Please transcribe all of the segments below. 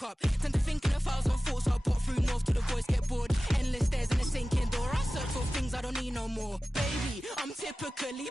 woke up. Tend to think in 1,000 thoughts. I pop through north to the voice, get bored. Endless stairs in a sinking door. I search for things I don't need no more. Baby, I'm typically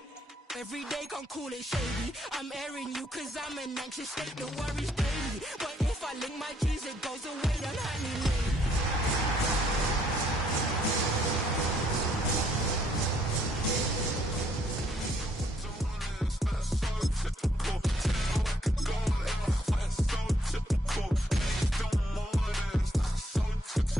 every day, can't call it shady. I'm airing you cause I'm an anxious state, the worries daily. But if I link my G's, it goes away, then honey lady.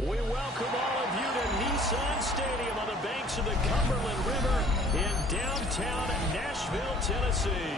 We welcome all of you to Nissan Stadium on the banks of the Cumberland River in downtown Nashville, Tennessee.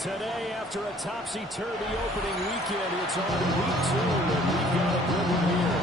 Today, after a topsy-turvy opening weekend, it's on week 2, and we've got a good one here,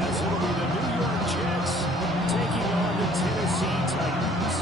as it'll be the New York Jets taking on the Tennessee Titans.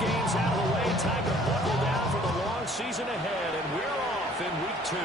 Games out of the way, time to buckle down for the long season ahead, and we're off in week 2.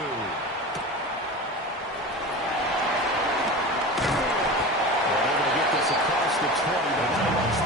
They're going to get this across the 20. The Titans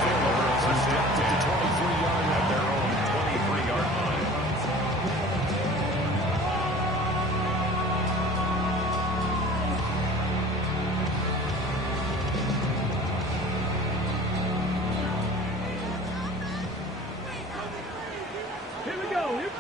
at the 23-yard line, their own 23-yard line.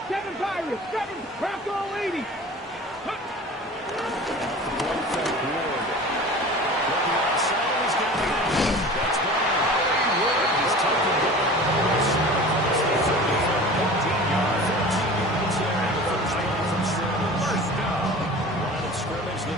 Seven Pirates, 7 Bronco 80.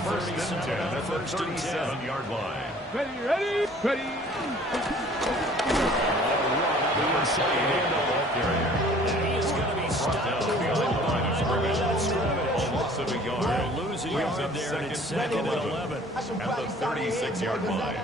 First and 10 at the 37-yard line. Ready. He is going to be stopped behind the line of scrimmage. Loss of a yard. Losing yard there, and it's second and 11. At the 36-yard line.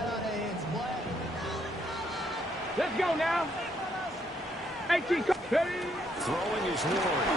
Let's go now. 18, ready. Throwing is Ward.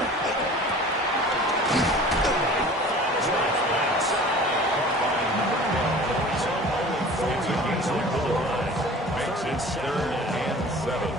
It's 3rd and 7.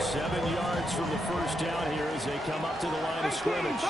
7 yards from the first down here as they come up to the line of scrimmage.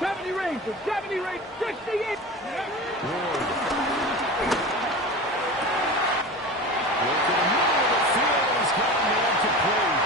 70 range, 68. Ward. Look in the middle of the field. He's got a man complete.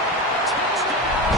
Touchdown.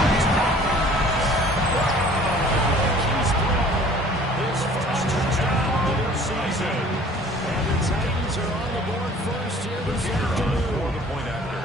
Keith Brown, his first touchdown of the season. And the Titans are on the board first here this afternoon. For the point after.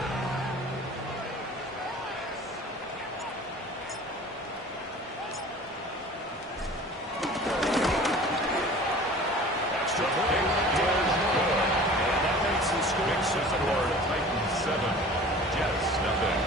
Extra point. And that makes the score. Titans 7. Jets nothing.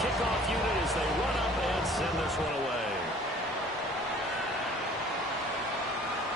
Kickoff unit as they run up and send this one away.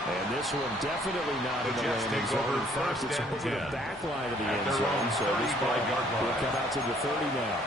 And this one definitely not in the landing zone. In fact, it's over the back line of the end zone. So this ball will come out to the 30 now.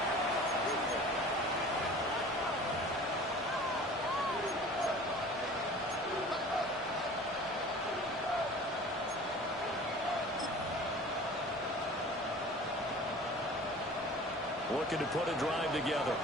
Looking to put a drive together.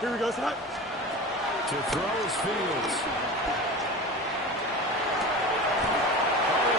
Here we go, son. To throw is Fields. Oh,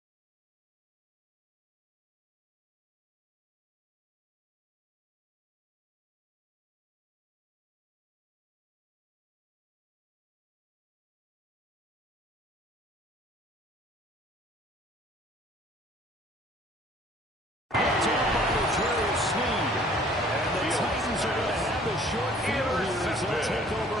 the short field here as they'll take over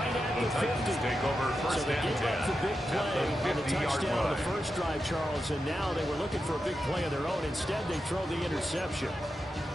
right at the 50. Take over first So they and gave 10 up the big play at on the the 50-yard touchdown on the line. first drive, Charles, and now they were looking for a big play of their own. Instead, they throw the interception.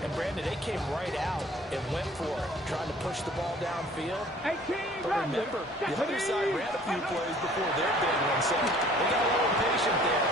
And Brandon, they came right out and went for it, trying to push the ball downfield. 18, But remember, the other side ran a few plays before their big one, so they got a little impatient there.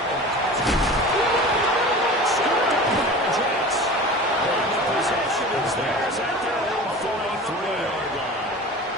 And the possession is theirs at their own 43-yard line.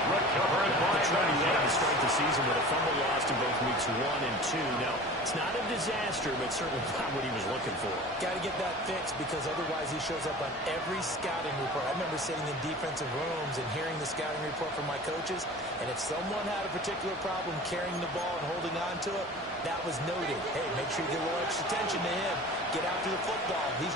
Recovering by Trying to end the start of the season with a fumble lost in both weeks 1 and 2. Now, it's not a disaster, but certainly not what he was looking for. Got to get that fixed because otherwise he shows up on every scouting report. I remember sitting in defensive rooms and hearing the scouting report from my coaches, and if someone had a particular problem carrying the ball and holding on to it, that was noted. Hey, make sure you get a little extra attention to him. Get after the football. He's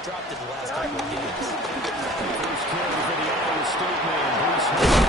dropped it the last couple of games. First carry for the Iowa State man, Bruce Smith.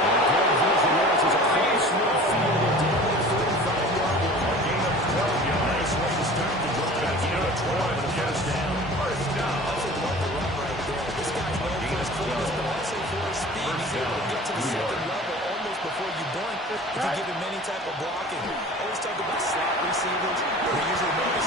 And Greg Vision is a close midfield and down to the 45-yard line. gain of 12 yards. Nice way to start the drive. A gain of 12 and a first down. First down. That's a level up right there. This guy's known for his quickness, but also for his speed. He's able to get to the second level almost before you blink. If you give him any type of blocking. Always talk about slot receivers. They're usually known as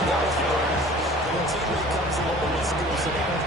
when a teammate comes along and screws it up,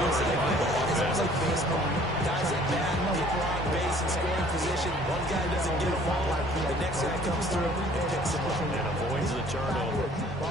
it's like baseball. Guys at bat, people are on base in scoring position. One guy doesn't get them all. The next guy comes through and picks them up. And avoids the turnover.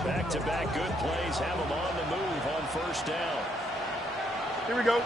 Back-to-back good plays have them on the move on first down. Here we go.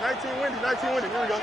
19 winning, 19 winning. Here we go.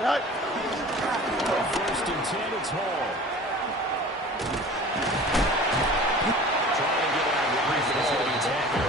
Right. First and 10, it's Hall. Trying to get out of the reach, but it's going to be tackled.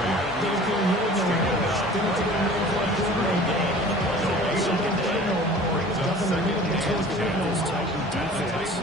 Brings up second and 10. This Titan defense.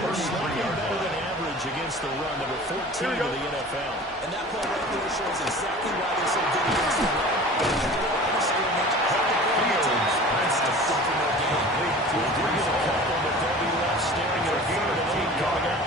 They're slightly better than average against the run, number 14 in the NFL. And that play right there shows exactly why they're so good against the run. They keep the line of scrimmage, held the ball teams, and stopped them from their game. We'll bring in a couple, but they'll be left staring at a 3rd and 8 coming up.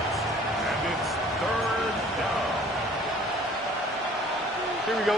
And it's third down. Here we go.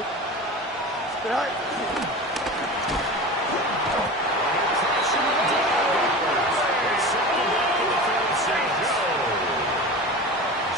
Right.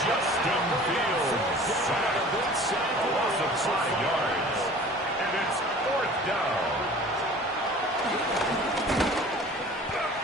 Justin Fields. Loss of 5 yards. And it's fourth down.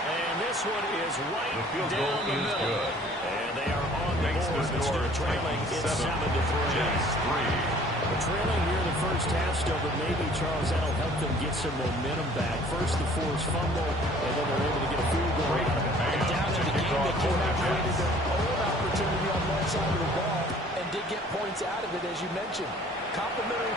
And this one is right The field goal down the is middle. good. And they are on the Makes board. the Instead score of trailing, it's 7 7-3. Jets 3. Trailing here in the first half still, but maybe, Charles, that'll help them get some momentum back. First, the forced fumble, and then they're able to get a field goal out of it. And down in the game, they came out created their own opportunity on one side of the ball and did get points out of it, as you mentioned. Complimentary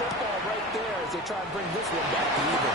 football right there as they try and bring this one back to even.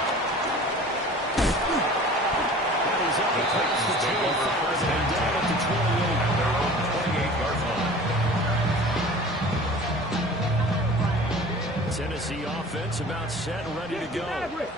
And he's up across the Take over 25 first and and down 10. at the 28. And they're on the 28-yard line. Tennessee offense about set and ready to go.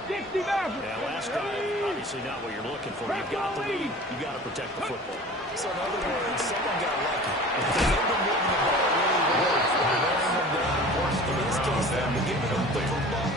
Dixie Maverick. Now, last drive, obviously not what you're looking for. You've got the lead. You've got to protect the football. So in other words, someone got lucky. They've been moving the ball really well. They're wearing them down. In this case, them giving up the football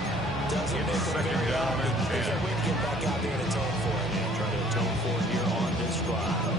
doesn't make them very often. There's a way to get back out there and atone for it. And try to atone for it here on this drive.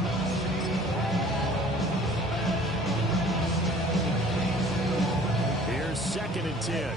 Here's 2nd and 10.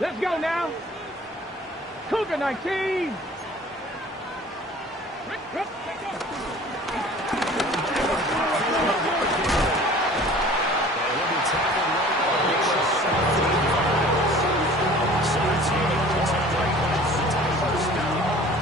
Let's go now. Cougar 19.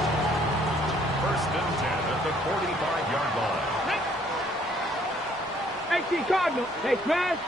First and 10 at the 45-yard line. 18 Cardinals. They smash.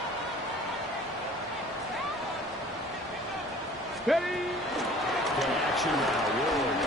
Ready. Play action now. Ward.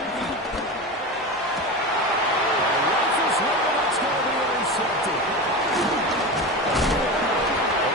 Rifles one, it's going to be intercepted.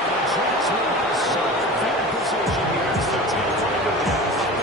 And transfer has solid field position here. It's the 10-5.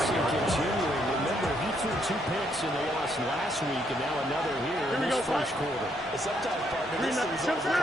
Continuing. Remember, he threw 2 picks in the loss last week, and now another here in this first quarter. Sometimes, partner, this is over.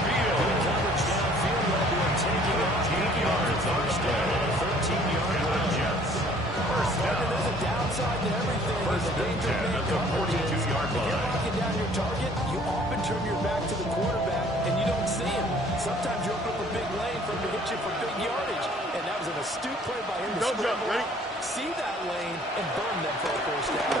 to hit you for big yardage. And that was an astute play by him to Don't jump, scramble ready? out, see that lane, and burn them for a first down.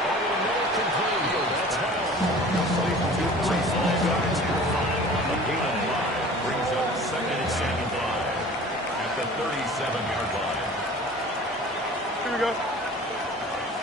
Over the middle, complete. That's home. Brings 5 yards here. 5 on the gain of 5. Brings up second and 5 at the 37-yard line. Here we go.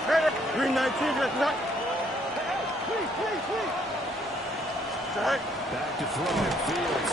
Hey, green 19, that's right. Please. It's all right. Back to throw. Fields.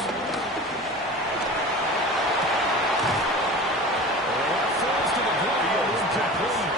Falls to the ground. Incomplete.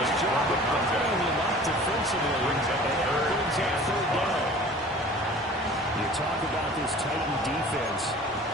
Nice job of covering him up defensively. Brings up third down. You talk about this Titan defense.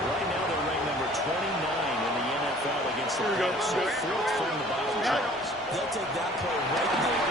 Right now they're ranked number 29 in the NFL against the pass. So fourth from the bottom charts. They'll take that play right there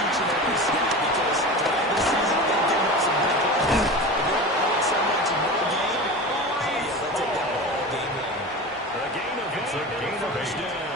each and every snap because throughout the season they've given up some big plays. If they're going to win so much in one game, they'll take that ball all game long. A gain of 8 and a first down.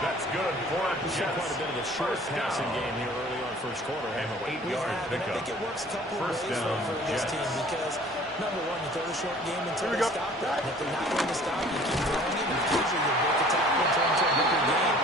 That's good for We've seen quite a bit of a short passing game here early on first quarter, haven't we? 8-yard And I pickup. think it works a couple of First ways down, for this Jets. team because, number one, you throw the short game until Here we they go. stop it. And if they're not going to stop, you keep throwing it, and occasionally you break a tackle and turn into a bigger game.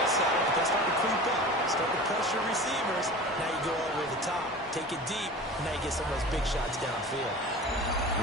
Also, if they start to creep up, start to pressure receivers, now you go over the top, take it deep, and now you get some of those big shots downfield.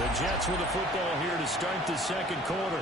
The Jets with the football here to start the second quarter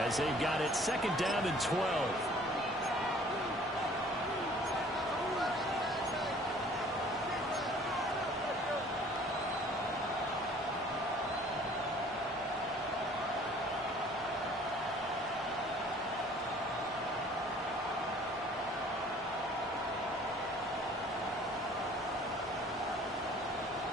as they've got it second down and 12.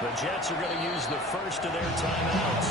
The Jets are going to use the first of their timeouts.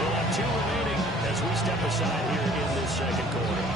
We'll have 2 remaining as we step aside here in this second quarter.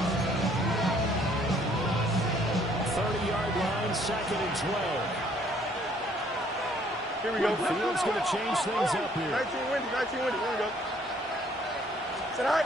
30-yard line, second and 12. Here we go. Fields going to change things up here. 19 windy. Here we go. It's all right.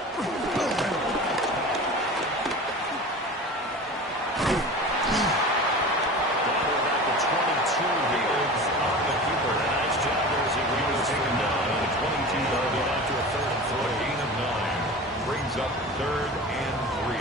Up 3rd and 3.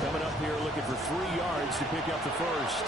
Coming up here looking for 3 yards to pick up the first.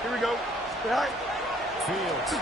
Here we go. All right. Fields.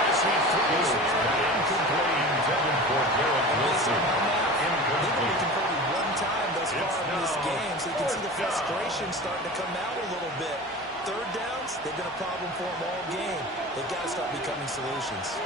As he throws incomplete. Intended for Garrett Wilson. They've only Incomplete. converted one time thus far in this game, so you can see the frustration starting to come out a little bit. Third downs, they've been a problem for them all game. They've got to start becoming solutions.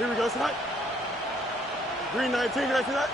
Here we go, tonight. Green 19, did I see that?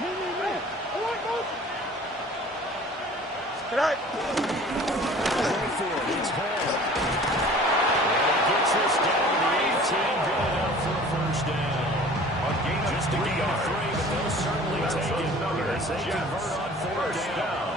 Me. All right, go. Tonight. It's Hall. Gets this down to the 18, going out for a first down. A gain of Just a 3 gain of yards. 3, but they'll certainly That's take it another as they Jets. convert on First down.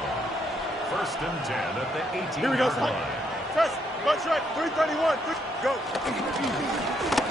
First and 10 at the 18-yard Here we go, line. tonight. Press. Bunch right. 331. Go.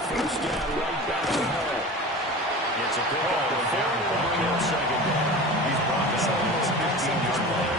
First down right back to Hall. It's a pick up the 40 on second down. He's brought down at the 15-yard line.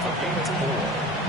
A gain of 4.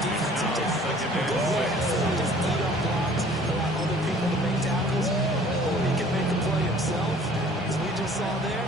He's now second and 6. Just eat up blocks, allow other people to make tackles, or he can make a play himself, as we just saw there.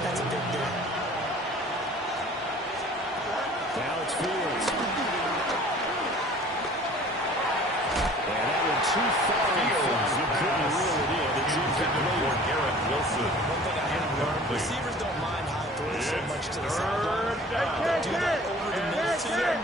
That's a big day. Now it's Fields. And that went too far in front. You couldn't reel it in. It's Intended for Garrett Wilson. One thing I have learned, receivers don't mind high throws so much to the sideline. They do that over the middle to you. And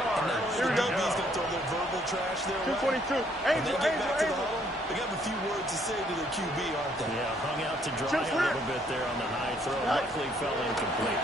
not only the DB's going to throw their verbal trash their way, 222. when they get back to the Angel. huddle, they got a few words to say to their QB, aren't they? Yeah, hung out to dry a little bit there on the high throw. Luckily fell incomplete.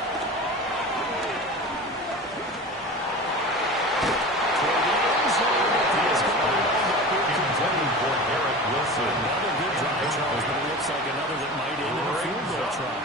Intended for Garrett Wilson. Another good drive, Charles, but it looks like another that might end in a field goal try.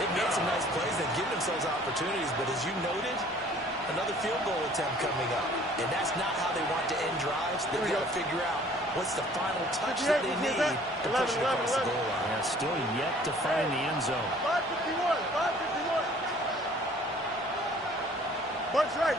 They've made some nice plays. They've given themselves opportunities, but as you noted, another field goal attempt coming up. And that's not how they want to end drives. They've got to figure out What's the final touch that they need to push it across the goal line? Yeah, still yet to find the end zone. 551, 551. Bunch right.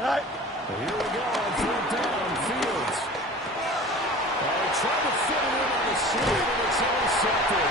All right. Here we go on fourth down, Fields. They try to fit it in on the seam, and it's intercepted.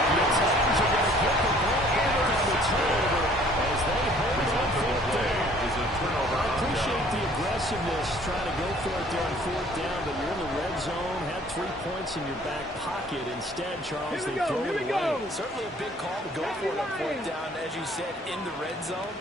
And the Titans are going to get the ball back on the turnover as they hold on fourth down. I appreciate the aggressiveness trying to go for it there on fourth down, but you're in the red zone, had 3 points in your back pocket. Instead, Charles, they throw it away. Certainly a big call to go for it on fourth down, as you said, in the red zone.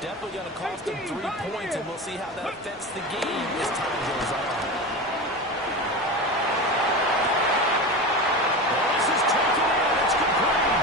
Definitely going to cost them 3 points, and we'll see how that affects the game as time goes on. This is taken in. It's complete.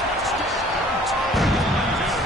Touchdown, Titans.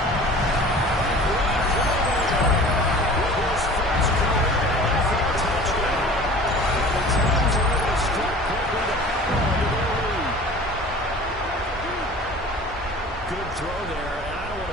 With his first career NFL touchdown. The Titans are able to strike quickly to hang on to their lead. Good throw there.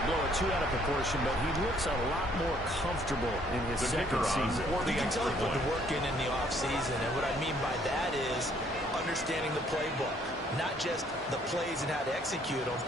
Blow it too out of proportion, but he looks a lot more comfortable in his second season. You can tell he put the work in the offseason, and what I mean by that is understanding the playbook. Not just the plays and how to execute them,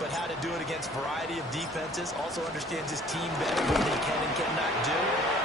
but how to do it against a variety of defenses. Also understands his team better, what they can and cannot do.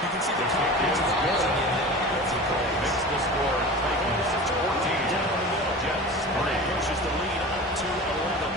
You can see the confidence rising in him as he plays. Makes the score Titans 14 Down the middle. Jets And that 3. pushes the lead up to 11.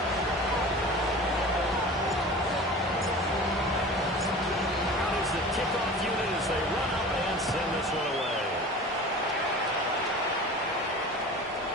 The kickoff unit as they run up and send this one away.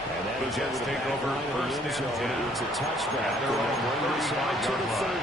And that The is Jets over the take back over line of the first end and zone. 10. It's a touchback. At their own Bring this out to the 35-yard 30.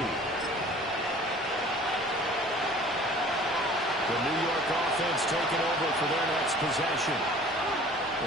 The New York offense taking over for their next possession.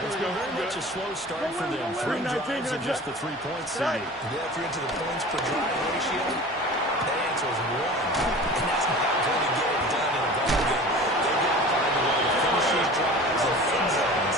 It's been very much a slow start for them. 3 drives and just the 3 points they need. Yeah, if you're into the points per drive ratio, that answer is 1. And that's not going to get it done in a ball game. They've got to find a way to finish these drives and end zones,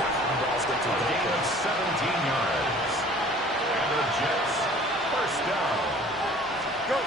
not having balls get to the A gain of 17 yards. And the Jets first down. Go.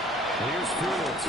Here's Fields.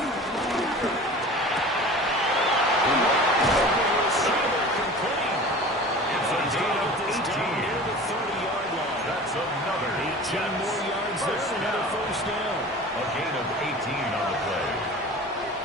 It's a gain of 18. Near the 30-yard line. That's another 18 more yards there, another first down. A gain of 18 on the play.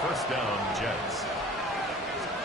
First down, Jets.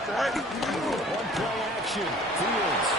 One play action. Fields.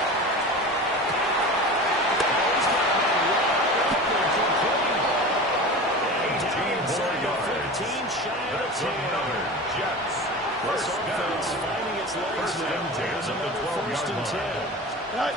That's another Jets. This First offense down. finding its legs First now. and 10 Here's at the another 12-yard first and 10. line. Right.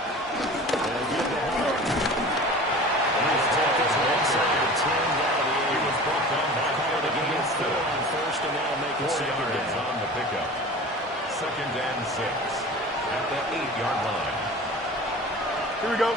They'll give the help. He's taken inside the 10 down to the 8. He was brought down by Call it a game of 4 on first, and now make it 4 second yards down. on the pickup. Second and 6 at the 8-yard line. Here we go.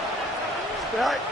Right.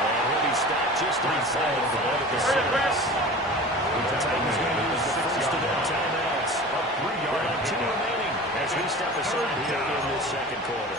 And he'll be stopped just outside of the 6. The Titans going to use the first of their timeouts. A 3-yard With 2 pickup. remaining as we step aside here in this second quarter.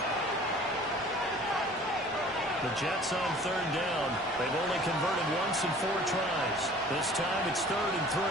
The Jets on third down. They've only converted once in 4 tries. This time it's 3rd and 3.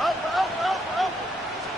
Out.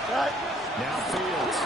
Right. Now Fields.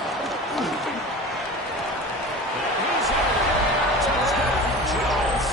And he's out of there. Touchdown, Jets.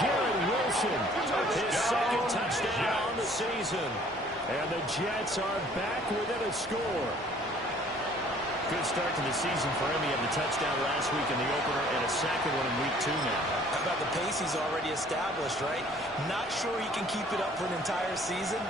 Garrett Wilson, his second touchdown on the season. And the Jets are back within a score. Good start to the season for him. He had the touchdown last week in the opener and a second one in week 2 now. How about the pace he's already established, right? Not sure he can keep it up for an entire season,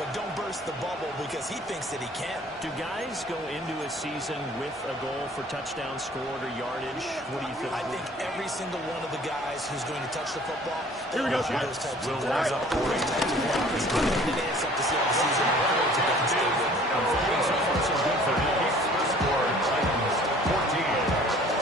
but don't burst the bubble because he thinks that he can. Do guys go into a season with a goal for touchdown scored or yardage? What do you think? I think every single one of the guys who's going to touch the football, Here we go, those Jets. types Will of goals rise up for those types of yards. They dance up to see how the season unfolds if they can stay with it. I'm thinking so far so good for him. The score, Titans 14,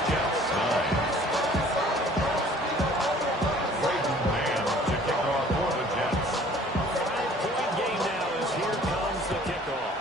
Jets 9. Braden Mann to kick off for the Jets. 5-point game now as here comes the kickoff.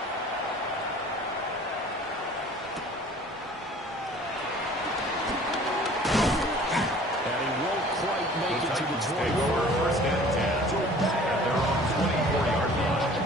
And he won't quite make it to the Titans 20. take over first and 10 at their own 24-yard line.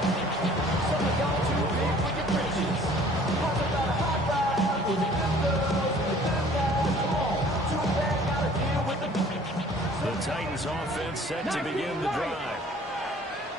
offense set to begin the drive.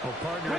Well, partner,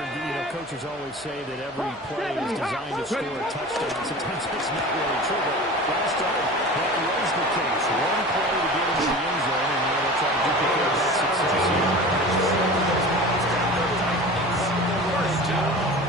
coaches always say that every play is designed to score a touchdown. Sometimes that's not really true, but last time that was the case. One play to get into the end zone, and they'll try to duplicate that success here.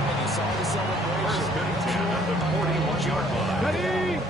And you saw the celebration. At the 41-yard line.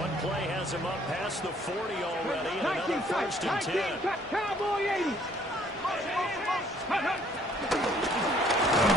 One play has him up past the 40 already, and another first and 10. Cowboy 80.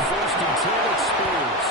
First and 10 at Spears.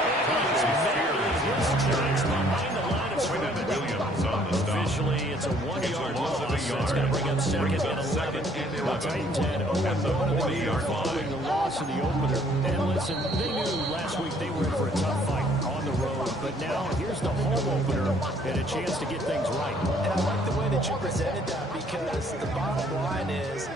And he is barely his tracks behind the line of scrimmage. Williams on the stop. Officially, it's a 1-yard loss. That's going to bring up second and 11. Titan 10 0-1 At the 40-yard following the line. loss in the opener. And listen, they knew last week they were in for a tough fight on the road. But now here's the home opener and a chance to get things right. And I like the way that you presented that, because the bottom line is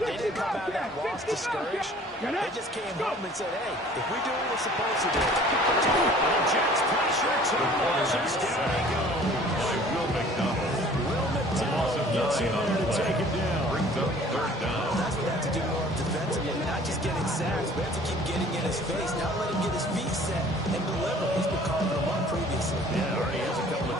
they didn't come out of that loss discouraged. They just came home and said, hey, if we do what we're supposed to do. And Jets pressure to Rogers. Down he goes. By Will McDonald. Will Loss of McDonald gets in 9 on there the to take him play. down. Brings up third down. That's what they have to do more defensively, not just getting sacks, but have to keep getting in his face. Now let him get his feet set and deliver. He's been carving them up previously. Yeah, already has a couple of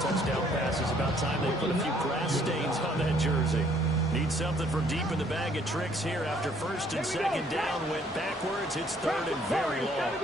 touchdown passes. About time they put a few grass stains on that jersey. Need something for deep in the bag of tricks here after first and second down went backwards. It's third and very long.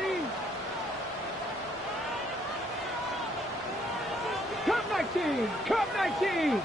Come 19! Come 19!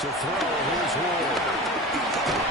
To throw, here's Ward.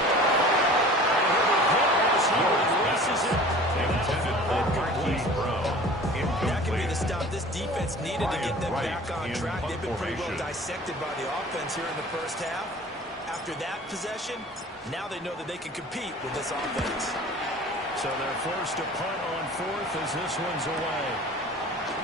Intended for Marquise Brown. That could be the Incomplete. stop this defense needed to get them Ryan back on Wright track. in They've been pretty well formation. dissected by the offense here in the first half. After that possession, now they know that they can compete with this offense. So they're forced to punt on fourth as this one's away.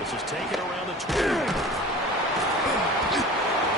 This is taken around the 20.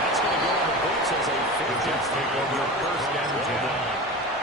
That's going to go in the books as a The Jets take over first and 10.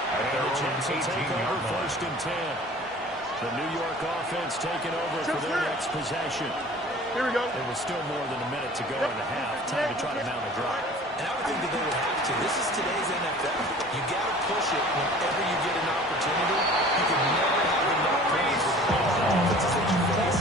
At And their the own Jets will take over 18-yard line. first and 10. The New York offense taking over for their next possession. Here we go. There was still more than a minute to go in the half. Time to try to mount a drive. And I would think that they would have to. This is today's NFL. You got to push it whenever you get an opportunity. You can never have enough points with all the offenses that you face.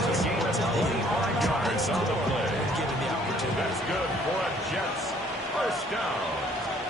It's a gain of 25 yards on the play. When given the opportunity. That's good for a Jets. First down.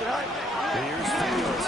Here's Fields.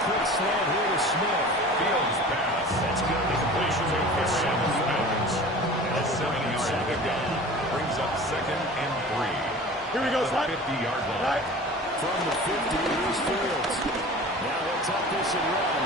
Quick slant here to Smith. Fields pass. That's good. The completion rate for 7 yards. And a 7-yard pickup. Brings up second and 3. Here we go, The slide. 50-yard line. Slide. From the 50, here's Fields. Now he'll tuck this and run.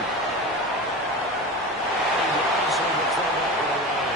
And wisely to throw that one away.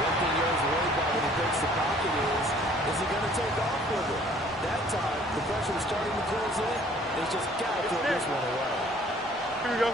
One thing you're always worried about when he breaks the pocket is he going to take off with it? That time, the pressure was starting to close in. They just got to throw this one away. Here we go.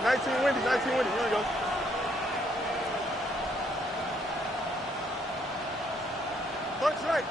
19 windy, 19 windy. Here we go. Punch right.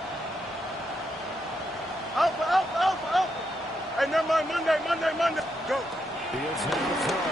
Alpha, alpha, alpha, alpha. Hey, never mind. Monday. Go. Fields now to throw.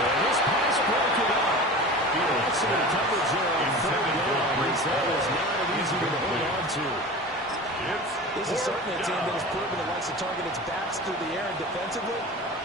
And this pass broken up. Excellent coverage there on third down. That is not an easy one to hold on to. This is certainly a team that has proven it likes to target its backs through the air and defensively.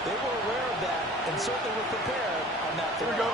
They were aware of that and certainly were prepared on that Here throw. we go.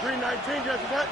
319, Jesse. That.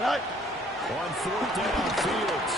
Right. On fourth down, Fields.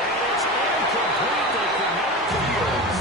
And it's incomplete. They cannot Fields.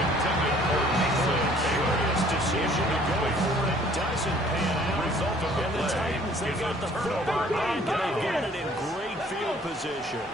Intended for Mason. Curious decision to go for it. Doesn't pan out. Result of the And the play Titans, they is got a the turnover. football back, and they got it in great field position.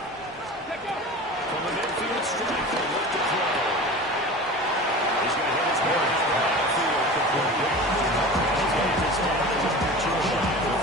From the midfield strike, they look to throw. He's going to hit his man out of the field completely. He's got this down as a picture shot for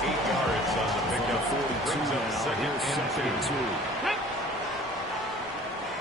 8 yards on the pickup. 42 Brings up now. second Here's second and 2. and 2.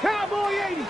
Cowboy 80.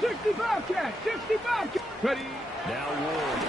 65 cat. 65 cat. Ready. Now Ward.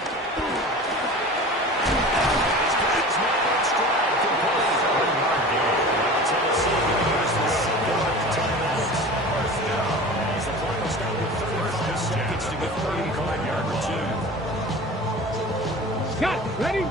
He's got his man on stride. Complete. Tennessee uses the single timeouts. As the clock is down to 35 seconds to go. Call number 2. Got it. Ready?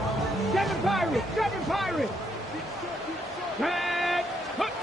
Seven Pirates. Seven Pirates. And put.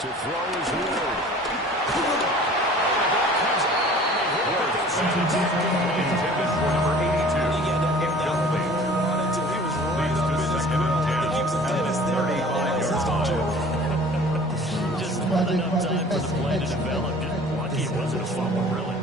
To throw is Ward. Intended for number 82. Incomplete. Leads to second and 10. At the 35-yard line. Just not enough time for the play to develop. Just lucky it wasn't a fumble, really.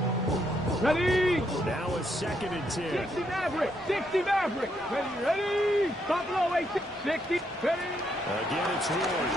Ready? Now a second and 10. 60 Maverick. 60 Maverick. Ready? Ready? Buffalo 8. 60. Ready? Again, it's Ward.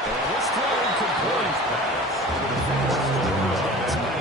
And this throw incomplete.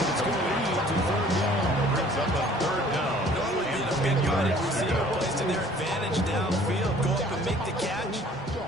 It's going to lead to third down. Brings up a third down. Normally being a big guarded receiver plays to their advantage downfield. Go up and make the catch,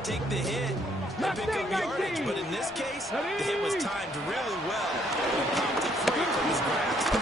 take the hit, and pick up yardage. But in this case, the hit was timed really well. He popped it free from his grasp.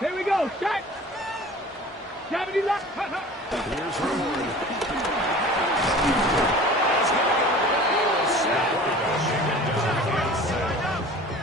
Here we go. Shot. 70 left. Here's Ward.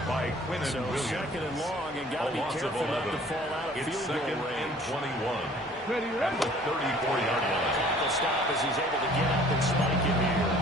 By Quinnen So Williams. second and long, and got to be A loss of careful not 11. to fall out of It's field second goal and range. 21. Ready, At ready. the 34-yard line. Tackle stop as he's able to get up and spike him here.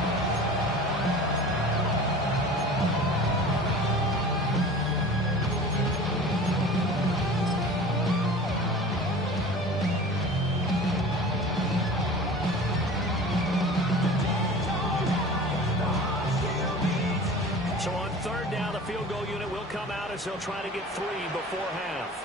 So on third down, the field goal unit will come out as they'll try to get 3 before half.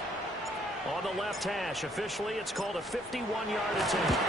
On the left hash, officially, it's called a 51-yard attempt.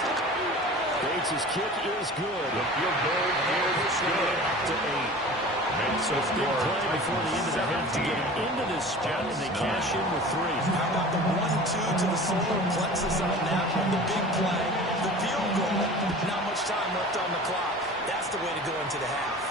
Bates' kick is good. The field goal is good. Up to 8. Makes So the big score play before the end of the half to get 17. into this spot, and they cash in with 3. How about the 1-2 to the solar plexus on that one? The big play, the field goal. Not much time left on the clock. That's the way to go into the half.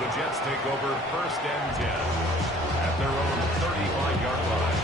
The Jets take over first and 10 at their own 35-yard line.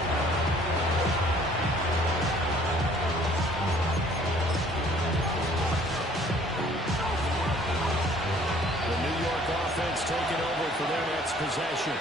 The New York offense taking over for their next possession.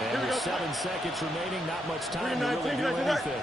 And with 7 seconds remaining, not much time to really do anything.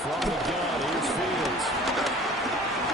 From the gun, here's Fields.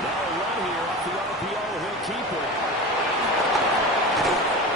Now a run here off the RPO. He'll keep it.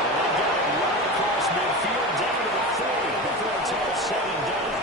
And they got it right across midfield down to the 30 before it's all said and done.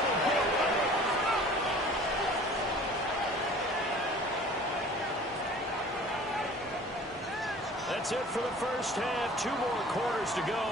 That's it for the first half. 2 more quarters to go.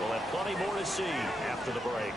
We'll have plenty more to see after the break.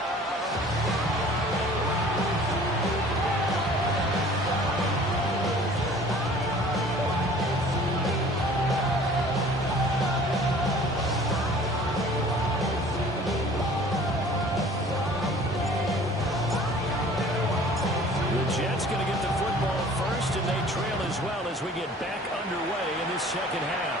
Jets going to get the football first, and they trail as well as we get back underway in this second half.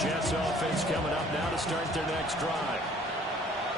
Jets offense coming up now to start their next drive.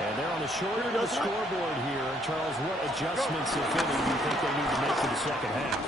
And they're on the short end of the scoreboard here. And Charles, what adjustments, if any, do you think they need to make for the second half?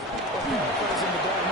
Out of the gun,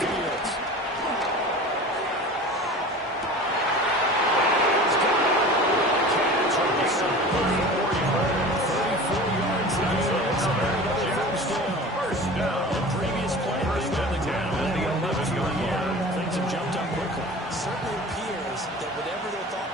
Fields.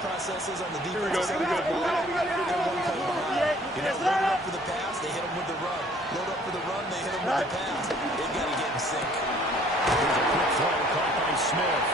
Processes on the defensive side. They're one play behind. You know, load up for the pass, they hit them with the run. Load up for the run, they hit them with the pass. They've got to get in sync. Here's a quick throw caught by Smith.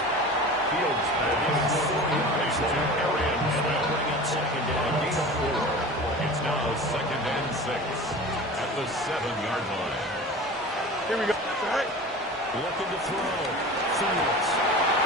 Fields impatient area and They'll bring up second down. gain of 4. It's now 2nd and 6 at the 7-yard line. Here we go. All right. Looking to throw. Fields.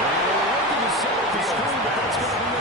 They're looking to set up the screen, but that's going to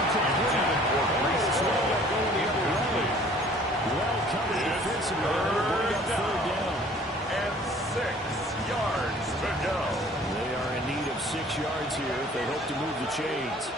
be incomplete. Well covered defensively. Bring up third down. And 6 yards to go. They are in need of 6 yards here if they hope to move the chains.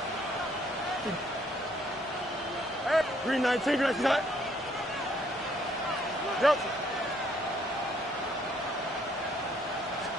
Hey, green 19, green 19. Jump.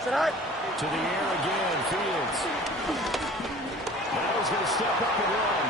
Sit high. To the air again, Fields. Now he's going to step up and run.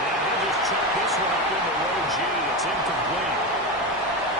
And he'll just chuck this one up in the low G. It's incomplete.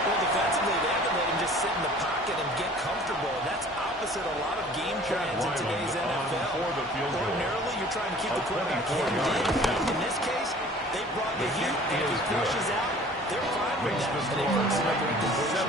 Well, defensively, they haven't let him just sit in the pocket and get comfortable. And that's opposite a lot of game plans in today's NFL. Ordinarily, you're trying to keep the quarterback hemmed in. In this case, they brought the heat, and if he pushes out, they're fine with that. And they force him over completion.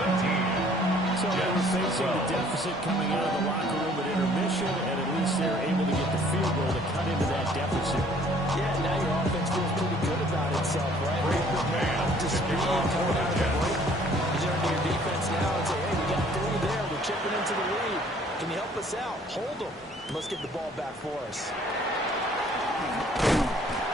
So they were facing the deficit coming out of the locker room at intermission, and at least they're able to get the field goal to cut into that deficit. Yeah, now your offense feels pretty good about itself, right? Up to speed coming out of the break. You turn to your defense now and say, hey, we got 3 there. We're chipping into the lead. Can you help us out? Hold them. Let's get the ball back for us.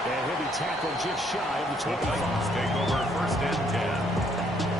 And he'll be tackled just shy of the 25. The Titans take over 1st and 10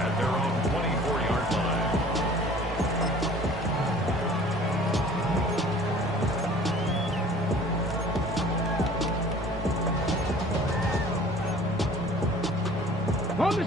at their own 24-yard line.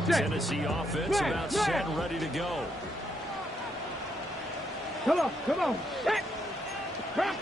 Tennessee offense about set and ready to go. Come on, come on. Set. They'll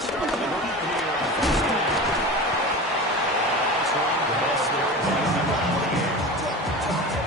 start on the ground here.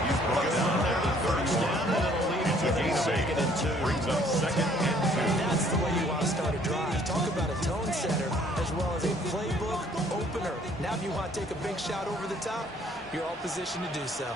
He's brought it down there to 3rd down, and it'll lead to gain of 8. Brings up 2nd and 2. That's the way you want to start a drive. Talk about a tone setter as well as a playbook opener. Now if you want to take a big shot over the top, you're all positioned to do so.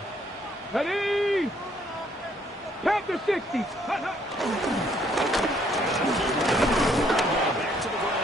Ready? Panther 60. Back to the ground.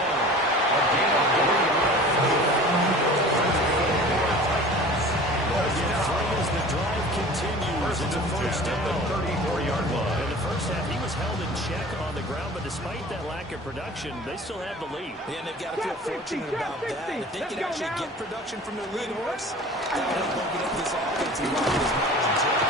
As the drive continues into 1st down. 34-yard line. In the first half, he was held in check on the ground, but despite that lack of production, they still have the lead. And they've got to feel fortunate about that. If they can actually get production from their lead horse, that would help open up this offense and lock this margin too.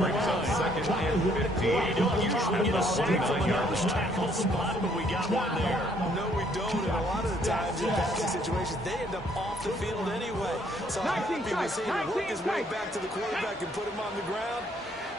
Brings up 2nd and 15. We don't usually get a sack from a nose tackle spot, but we got one there. No, we don't. And a lot of the times in passing situations, they end up off the field anyway. So I'm happy we see him work his way back to the quarterback and put him on the ground.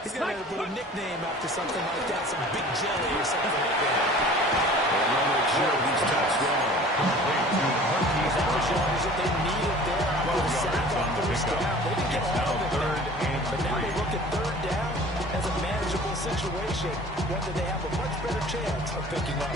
He's going to have to put a nickname after something like that, some big jelly or something like that. They'll make sure he's touchdown. He's out of yards that they needed there after the sack on 1st down. They didn't get all of it there. But now they look at 3rd down as a manageable situation, one that they have a much better chance of picking up.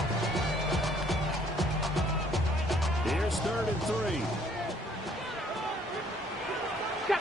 Here's 3rd and 3.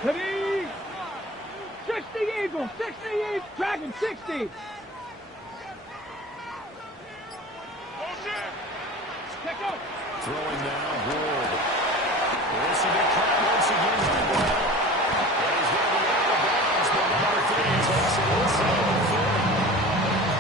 Ready? 60 Eagles, 60 Eagles, Dragon 60. Throwing now, Ward. This will be caught once again by Brown. He's going to be out of bounds, but number 3 takes it inside the 40.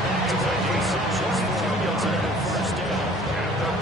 Back to the receptions for Fields and a 1st down.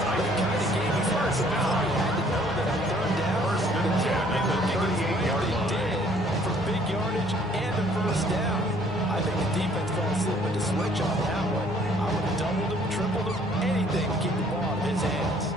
They kind of gave you first down. You had to know that on 3rd down, the Cowboys were looking as way as they did for big yardage and a 1st down. I think the defense fell asleep with the switch on that one. I would have doubled him, tripled him, anything to keep the ball in his hands.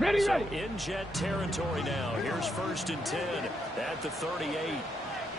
Ready, So ready. in jet territory now. Here's 1st and 10 at the 38.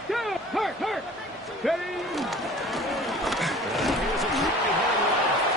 Go, hurt. Ready? Here's a try here left.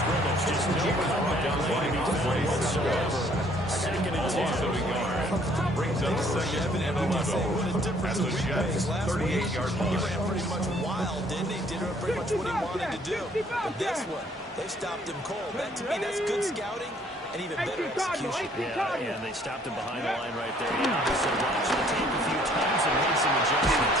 Just no comeback lane to be found whatsoever. Second and 10. Loss of a yard. Brings up second and 11. At the Jets' 38-yard He line. ran pretty much wild, didn't he? Did pretty much what he wanted to do. But this one, they stopped him cold. That, to me, that's good scouting and even better execution. Yeah, and they stopped him behind the line right there. He obviously watched the tape a few times and made some adjustments.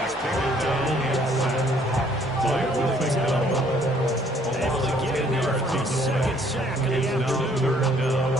He's taken down and set by Will McDonald. Able to get in there for his second sack of the afternoon. Third down.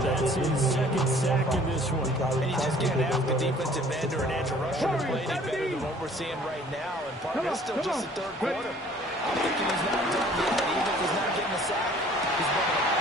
That's his second sack in this one. And you just can't ask a defensive end or an edge rusher to play any better than what we're seeing right now. And part of it's still just the third quarter. I'm thinking he's not done yet, even if he's not getting a sack. He's running up.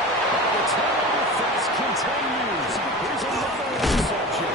The turnover fest continues. Here's another interception.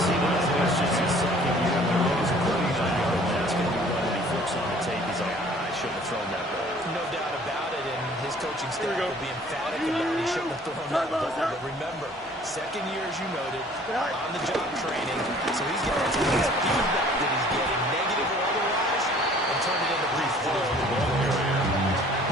See, that's just his second year in the row. He's pretty good. That's going to be one when he flips on the tape. He's like, I shouldn't have thrown that ball. No doubt about it, and his coaching staff will be emphatic about he shouldn't have thrown that ball. But remember, second year, as you noted, on-the-job training, so he's got to take his feedback that he's getting, negative or otherwise, and turn it into brief flow.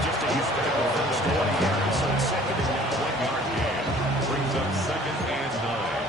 Just a huge bit of first 20 yards. So second and 1 yard gain. Brings up second and 9.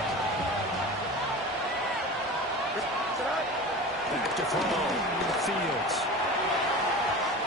back to throw. Fields.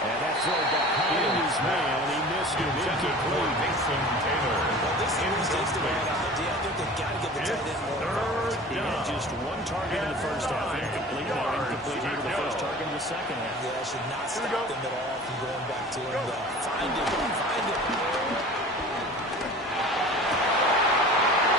And that throw behind his man. He missed it. Incomplete. Mason Taylor. Well, this is the right idea. I think they've got to give the tight end more Third He had down. just one target in the first half. Incomplete. Now incomplete here to the first target in the second half. Yeah, I should not stop them at all from going back to him. Find him. Find him.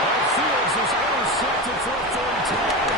And Fields is intercepted for a third time.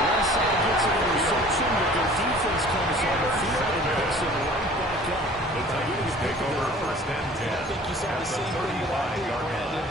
One side gets an interception, but their defense comes on the field and picks him right back up. The Titans take over first and 10. I think you saw the same thing that I did, Brandon.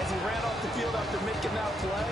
As he ran off the field after making that play,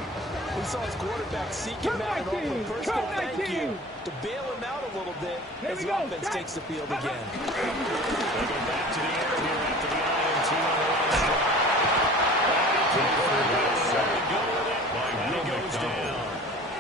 we saw his quarterback seek him out and offer a personal thank you to bail him out a little bit as the offense takes the field again. They go back to the air here after the INT on the last drive. And he goes down.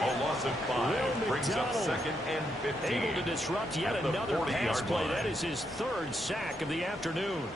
A loss of 5 brings up second and 15. Able to disrupt yet At the another 40-yard pass play. line. That is his third sack of the afternoon.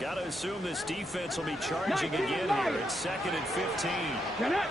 Got to assume this defense will be charging again here. It's second and 15. Get it.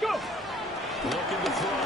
Go. Looking to throw.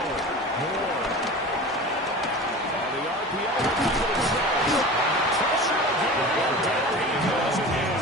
Moore. On the RPO. Looking for the throw. Pressure again. And down he goes again.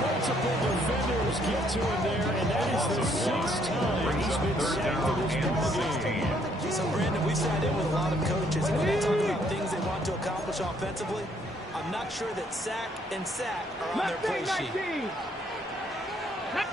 Multiple defenders get to him there, and that is the sixth time he's been sacked in this ballgame. So, Brandon, we've sat in with a lot of coaches, and when they talk about things they want to accomplish offensively, I'm not sure that sack and sack are on their play sheet. 19.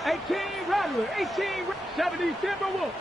18 Rattler. 18 70 Timberwolves.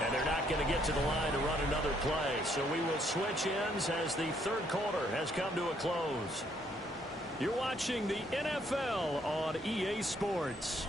And they're not going to get to the line to run another play, so we will switch ends as the third quarter has come to a close. You're watching the NFL on EA Sports.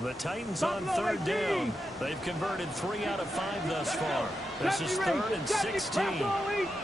The Titans on third down. They've converted 3 out of 5 thus far. This is third and 16.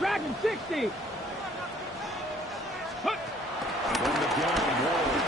Dragon 60. From the gun, Ward.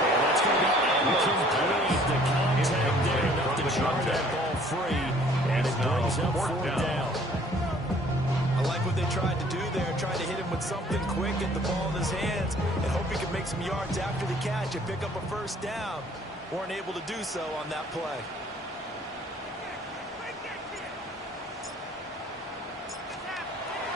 And that's going to be incomplete. The contact there enough to jar that ball free. And it brings up fourth down. I like what they tried to do there, tried to hit him with something quick, get the ball in his hands, and hope he could make some yards after the catch and pick up a first down. Weren't able to do so on that play.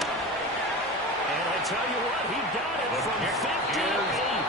And I tell you what, he got it from 58.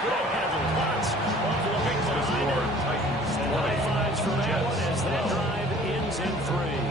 That has lots of looking behind it. And high fives for that one as that drive ends in 3.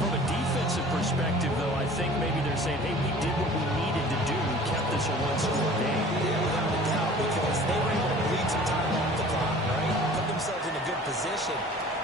From a defensive perspective, though, I think maybe they're saying, hey, we did what we needed to do. We kept this a one-score game. Yeah, without a doubt, because they were able to bleed some time off the clock, right? Put themselves in a good position,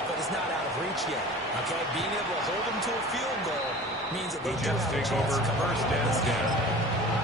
but it's not out of reach yet, okay? Being able to hold them to a field goal means that they do Jets have a take chance over to come first out of and this 10 game.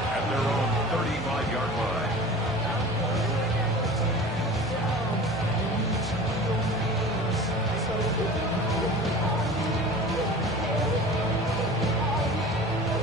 at their own 35-yard line.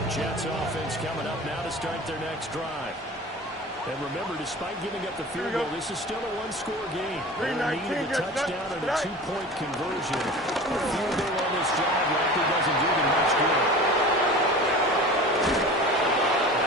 Jets offense coming up now to start their next drive. And remember, despite giving up the field goal, this is still a one-score game. They're in need of a touchdown and a two-point conversion. A field goal on this drive likely doesn't do them much good.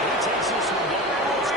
He takes this one down almost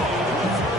all the way to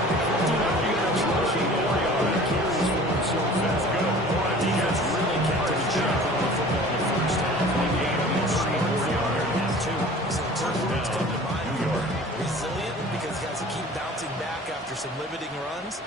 the 30. 59 yards rushing and carries for him so fast. The defense really kept him in check on the football in the first half. They gave him a smart 4 and half, too. So the two words come to mind. New York. Resilient, because he has to keep bouncing back after some limiting runs.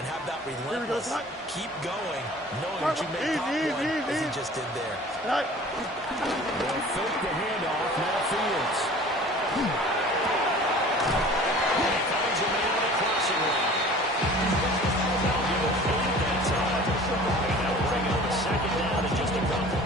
And how about relentless? Keep going, knowing that you may pop one, as he just did there. They'll fake the handoff. Now Fields. He finds a man on the crossing line. They'll give him 8 that time. And they'll bring up a second down in just a couple.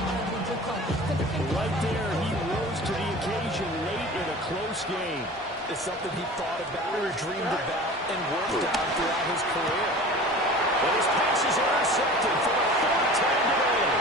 Right there, he rose to the occasion late in a close game. It's something he thought about, dreamed about, and worked on throughout his career. But his pass is intercepted for the 4th time today.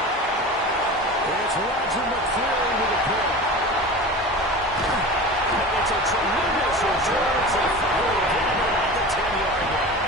It's Roger McCreary with a pick. And it's a tremendous return as they finally get him at the 10-yard line.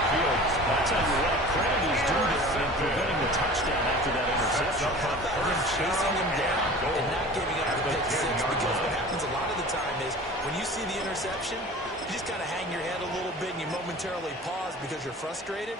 Fields, that's how you let credit is due there in preventing the touchdown after that interception. How about him chasing him down and not giving up the pick six? Because what happens a lot of the time is when you see the interception, you just kind of hang your head a little bit and you momentarily pause because you're frustrated.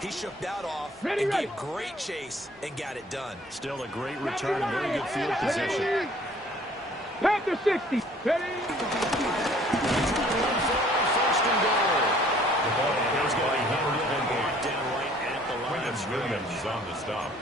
He shook that off and gave great chase and got it done. Still a great return and very good field position. Panther 60. Ready? First and goal. The ball is going to be handled and brought down right at the line of Williams is on the stop.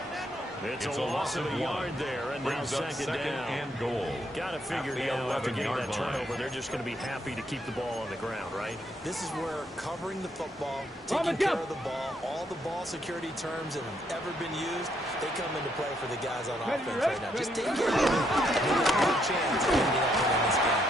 It's a loss of a yard there, and now second down. And goal. Got to figure now after getting that turnover, they're just going to be happy to keep the ball on the ground, right? This is where covering the football, taking care of the ball, all the ball security terms that have ever been used, they come into play for the guys on offense right now. Just take care of it. You have no chance of ending up winning this game.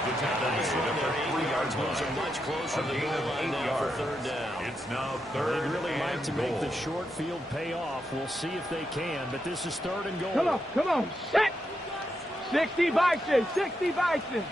The tackle is at the 3-yard line. Much closer to the goal line now for third down. It's now third They'd really like to and make goal. the short field pay off. We'll see if they can, but this is third and goal. Come on, set. 60 Bison, 60 Bison.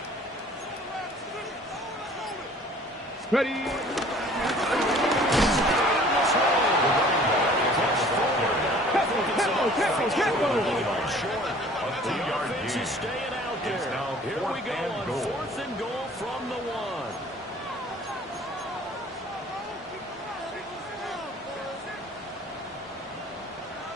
Ready? Tempo. A 3-yard Offense gain. is staying out there. It's now Here we fourth go and on goal. 4th and goal from the 1.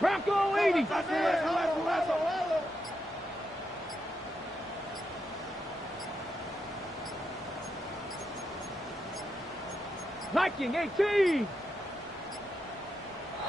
Bronco 80. Viking 18.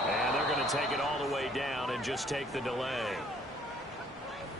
And they're going to take it all the way down and just take the delay.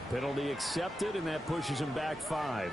Penalty accepted, and that pushes him back 5.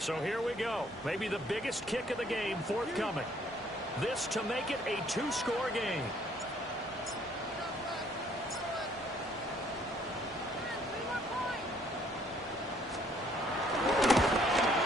So here we go. Maybe the biggest kick of the game forthcoming. This to make it a 2-score game.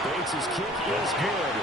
Bates' kick is good.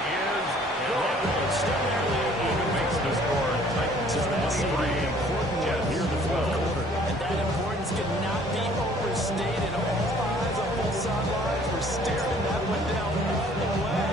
So that's an important one here in the fourth quarter. And that importance cannot be overstated. All eyes on both sidelines were staring that one down all the way.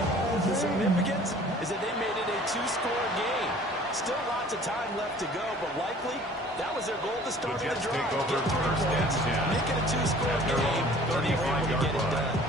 The significance is that they made it a 2-score game. Still lots of time left to go, but likely that was their goal to start the drive. Take over first and 10. Make it a 2-score game. 35-yard get it line. done.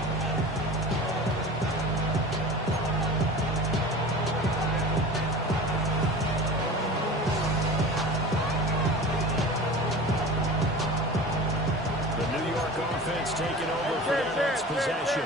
Offense taking over for their next possession.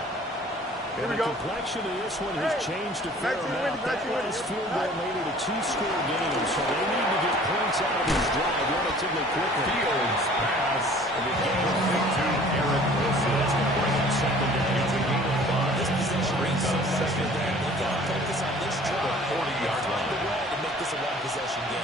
And the complexion of this one has changed a fair amount. That last field goal made it a 2-score game, so they need to get points out of this drive relatively quickly. Fields pass. And the game to Aaron Wilson. That's going to bring him second down. It's a game of 5. This possession brings up second down. They've got to focus on this drive. 40-yard Find line. a way to make this a one-possession game.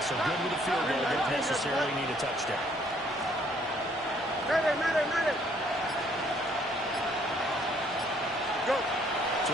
So good with a field goal, don't necessarily need a touchdown. Hey, man,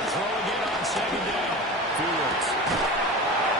to throw again on second down. Fields.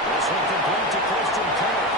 This one complete to Christian Kirk.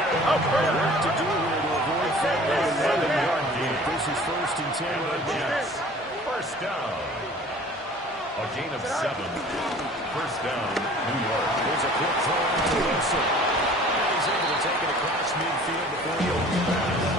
Work to do here to avoid fouling an 11-yard gain. This is 1st and 10 right now. First down. A gain of 7. First down, New York. Here's a quick throw to Wilson. He's able to take it across midfield before he opens pass.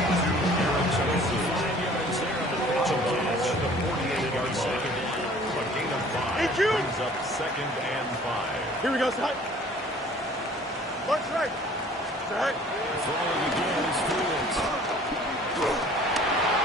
To Aaron Jones. 5 yards there on the pitch and catch. At the 48-yard Second line. down. A gain of 5 brings up 2nd and 5. Here we go, side. March right. Side. Throwing again is Fields.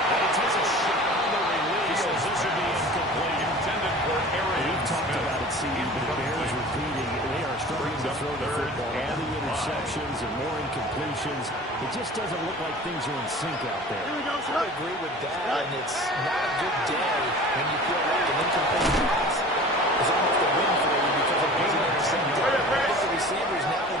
And he takes a shot on the release as this will be incomplete. Intended for Aaron We've talked Smith. about it, CD, but it bears repeating. They are struggling to throw the football. All the interceptions and more incompletions. It just doesn't look like things are in sync out there. Here we go, I side. agree with that, and it's not a good day when you feel like an incomplete pass is almost a win for you because it wasn't intercepted. The receivers now in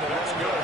the running game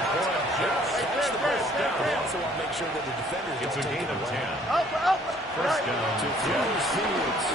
catch the ball. They also want to make sure that the defenders It's a don't take gain it of away. 10. Up. First down To throw is Fields.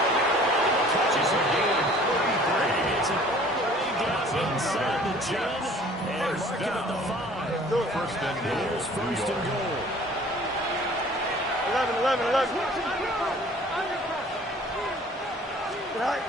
It's a gain of 33. It's an all-the-way down inside the 10 and First marking at the down. 5. First and goal. Here's New 1st and York. goal. 11. Right.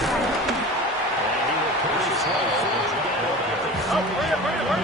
And he will push his way forward down about the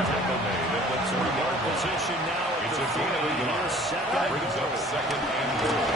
Tackle made at the 3-yard line. position now at It's the a gain of 3. 8 yards. Here's second. Brings up 2nd and goal.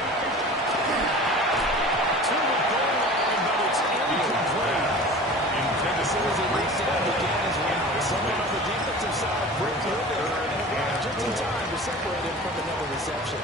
To the goal line, but it's incomplete. Intended As soon as he reached it out again as well, someone on the defensive side broke with it and arrived just in time to separate him from another reception.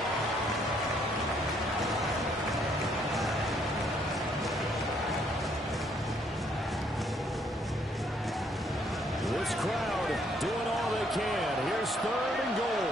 This crowd doing all they can. Here's 3rd and goal.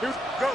Here, go.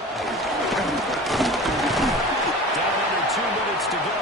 Down under 2 minutes to go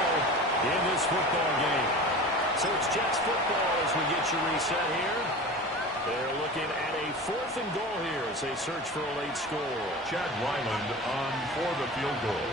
in this football game. So it's Jets football as we get you reset here. They're looking at a 4th and goal here as they search for a late score. Chad Ryland on for the field goal.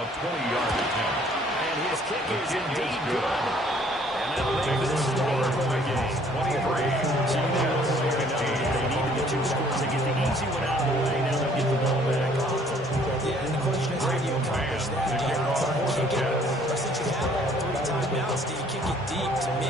A 20-yard attempt. And his kick is Kick indeed is good. good. And that'll make Takes this the a score 20-point game. 23. So you know earlier now that they needed the 2 scores to get the easy one out of the way. Now they'll get the ball back. Yeah, and the question is, how do you accomplish that? To kick off for the Jets. Or since you have all 3 timeouts, do you kick it deep? To me,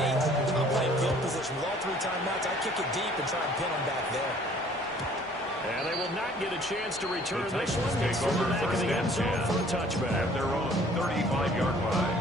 I'm playing field position with all 3 timeouts. I kick it deep and try and pin them back there. And they will not get a chance to return The this Titans one. take It's from the over back of first the and end zone 10 for a touchback. At their own 35-yard line.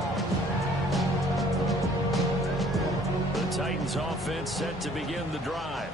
The Titans offense set to begin the drive.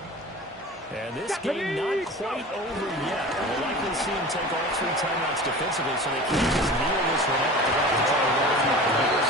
And this game not quite over yet. We'll likely see him take all 3 timeouts defensively so they can't just kneel this one out. They'll have to try to run a few plays.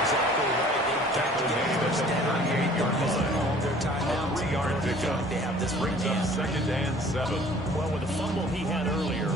Exactly right. They've got to get first down. They're using all their timeouts. 3-yard pickup. They have this Brings up 2nd and 7. Well, with the fumble he had earlier,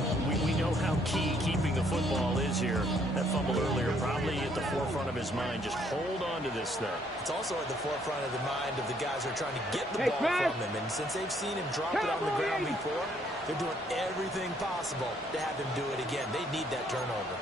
we know how key keeping the football is here. That fumble earlier probably at the forefront of his mind. Just hold on to this thing. It's also at the forefront of the mind of the guys who are trying to get the Hey, ball Chris. from him. And since they've seen him drop it on the ground before, they're doing everything possible to have him do it again. They need that turnover.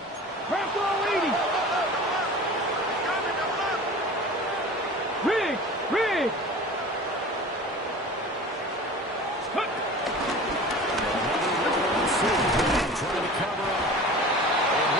Crack all 80. Riggs. Trying to cover up.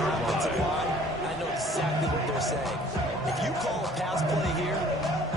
I know exactly what they're saying. If you call a pass play here,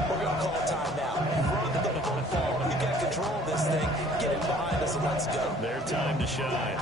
we're going to call a timeout. Run the football. We got control of this thing. Get it behind us and let's go. Their time to shine.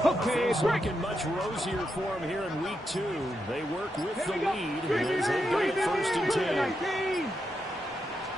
Okay, Things break. looking much rosier for them here in week 2. They work with the Here we go. lead as they get it 1st and 10. 19.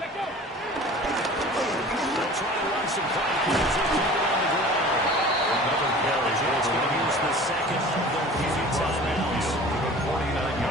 Let go. They'll try to run some clock here as they keep it on the ground. Another carry. Jets going to use the second of their easy timeouts.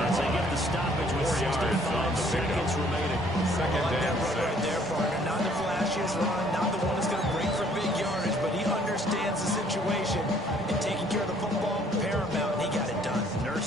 As they get the stoppage with 65 seconds remaining. 2nd and Right 6. there, partner. Not the flashiest run, not the one that's going to break for big yardage, but he understands the situation. And taking care of the football, paramount, and he got it done.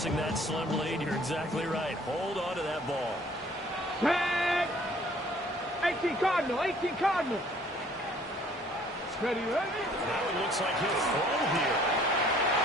forcing that slim lead. You're exactly right. Hold on to that ball. 18 Cardinal, 18 Cardinal. Ready? Now it looks like he'll throw here.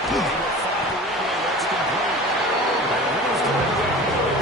He will find the ring, and that's complete. And here's the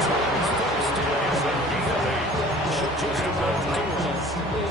Titans first down from Gatorade. Should just about do it.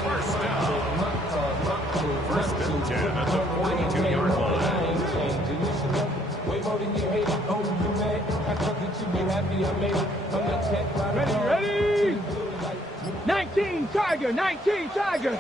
First down. First and 10 at the 42-yard line. Way more than you hate it. Oh, you mad? I thought that you'd be happy I made it. I'm not tech. Ready? 19 Tiger, 19 Tiger.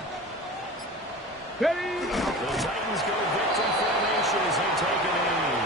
Ready? The Titans go victim formation as they take an aim.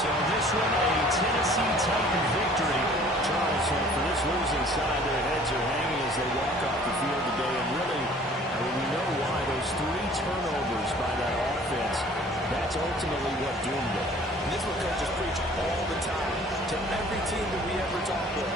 So this one, a Tennessee Titan victory. Charles, for this losing side, their heads are hanging as they walk off the field today. And really, I mean, we know why. Those 3 turnovers by that offense, that's ultimately what doomed it. And this is what coaches preach all the time to every team that we ever talk with.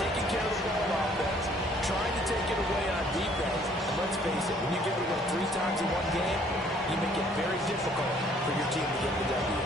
Taking care of the ball on offense, trying to take it away on defense. And let's face it, when you give it away 3 times in one game, you make it very difficult for your team to get the W.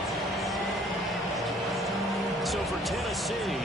So for Tennessee,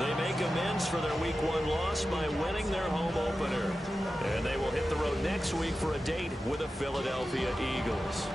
they make amends for their Week 1 loss by winning their home opener. And they will hit the road next week for a date with the Philadelphia Eagles.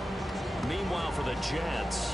Meanwhile, for the Jets,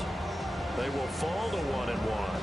they will fall to 1-1.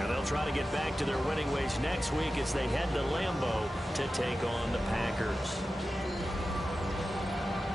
And they'll try to get back to their winning ways next week as they head to Lambeau to take on the Packers.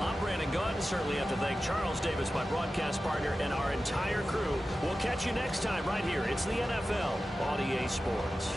I'm Brandon Gaudin. Certainly have to thank Charles Davis, my broadcast partner, and our entire crew. We'll catch you next time right here. It's the NFL on EA Sports.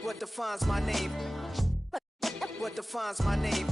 What defines my name? What defines my name?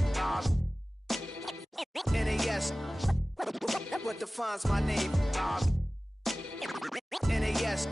NAS. What defines my name? NAS.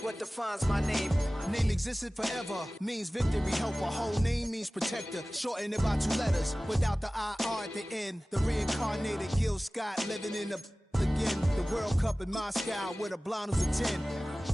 What defines my name? Name existed forever, means victory, helper. Whole name means protector, shortened it by 2 letters, without the IR at the end. The reincarnated Gil Scott living in the again. The World Cup in Moscow with a blonde who's a 10.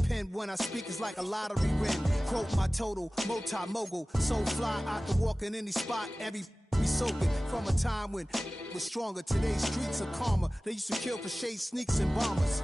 Pen when I speak is like a lottery win. Quote my total, multi-mogul. So fly, I can walk in any spot, every be soaking. From a time when was stronger. Today's streets are calmer. They used to kill for shade sneaks and bombers.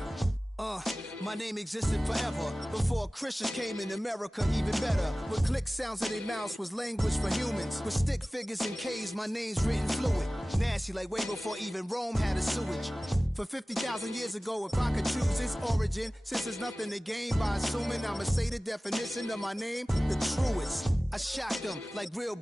My name existed forever. Before Christians came in America, even better. With click sounds in their mouths was language for humans. With stick figures and K's, my name's written fluid. Nasty like way before even Rome had a sewage. For 50,000 years ago, if I could choose its origin, since there's nothing to gain by assuming I'ma say the definition of my name, the truest. I shocked them like real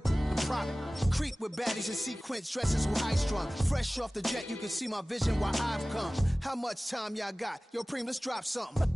prop. Creep with baddies in sequence, dresses with high strung. Fresh off the jet, you can see my vision where I've come. How much time y'all got? Yo, Preem, let's drop something.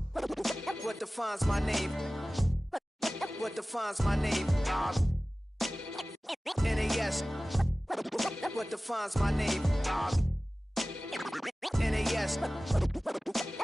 What defines my name? What defines my name? NAS. What defines my name? NAS.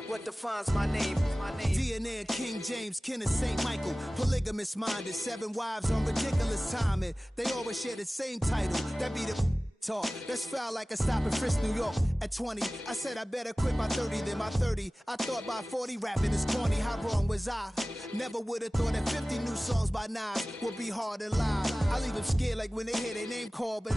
What defines my name? DNA of King James, kin of St. Michael. Polygamous minded, 7 wives on ridiculous timing. They always share the same title. That be the talk. That's foul like a stop in Frisk, New York. At 20, I said I better quit by 30 than my 30. I thought by 40 rapping is corny. How wrong was I? Never would have thought that 50 new songs by Nas would be hard to live. I leave them scared like when they hear their name called, but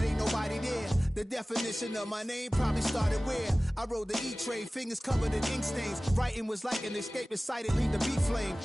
ain't nobody there. The definition of my name probably started where I rode the E-train, fingers covered in ink stains. Writing was like an escape excited, leave the beat flame.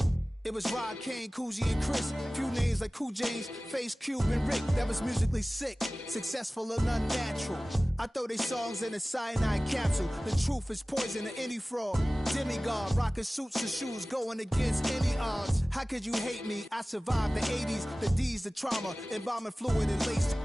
It was Rod, Kane, Coogee, and Chris. Few names like Cool James, Face, Cube, and Rick. That was musically sick, successful and unnatural. I throw they songs in a cyanide capsule. The truth is poison to any fraud. Demigod, rocking suits and shoes, going against any odds. How could you hate me? I survived the 80s, the D's, the trauma, embalming fluid and laced.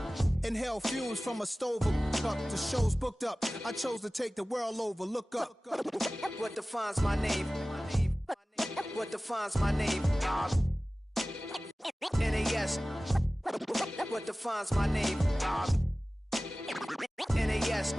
Inhale fumes from a stove up. The show's booked up. I chose to take the world over. Look up. What defines my name? What defines my name? NAS. What defines my name? NAS.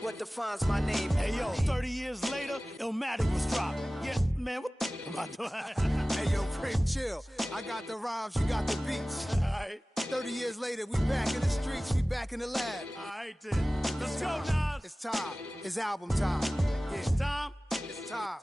What defines my name? Hey yo, 30 years later, Illmatic was dropped. Yeah, man, what the am I doing? Hey yo, Preem, chill. I got the rhymes, you got the beats. All right. 30 years later, we back in the streets, we back in the lab. All right, then. Let's go, Nas. It's time. It's album time. Yeah. It's time. It's time.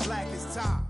Black is time.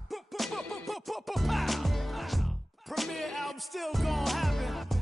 Premiere album still gonna happen.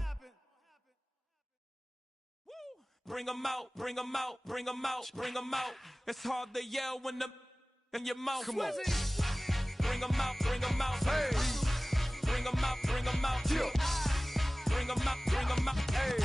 Bring 'em out, bring 'em out, bring 'em out, bring 'em out. It's hard to yell when the in your mouth. Come on. Bring 'em out, bring 'em out. Hey. Bring 'em out, bring 'em out. Yeah. Bring 'em out, bring 'em out. Hey.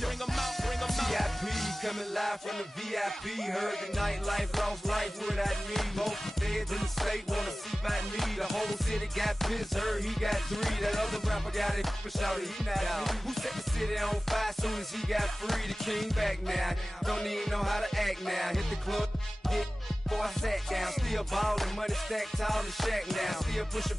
Bring 'em out, bring 'em out. VIP coming live from the VIP. Heard the nightlife, lost life without me. Both feds in the state wanna see by me. The whole city got pissed, heard he got 3. That other rapper got it, but shouted he not me. Who set the city on fire soon as he got free? The king back now, don't even know how to act now. Hit the club, get before I sat down. Still ballin', money stacked tall in the shack now. Still push a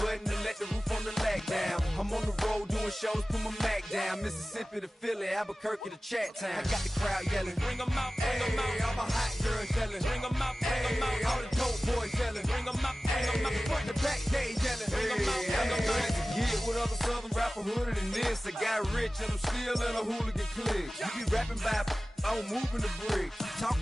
button to let the roof on the lack down. I'm on the road doing shows, put my Mac down. Mississippi to Philly, Albuquerque to Chat Town. I got the crowd yelling. Bring 'em out, bring 'em out. All my hot girls yelling. Bring 'em out, bring 'em out. All the dope boys yelling. Bring 'em out, bring 'em out. Front the back, they yelling. Bring 'em out, bring 'em out. I used to get with other southern rapper hooded than this. I got rich and I'm still in a hooligan clique. You be rapping by, I'm moving the bricks. You talk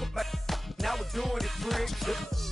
about, now we're doing it, prick.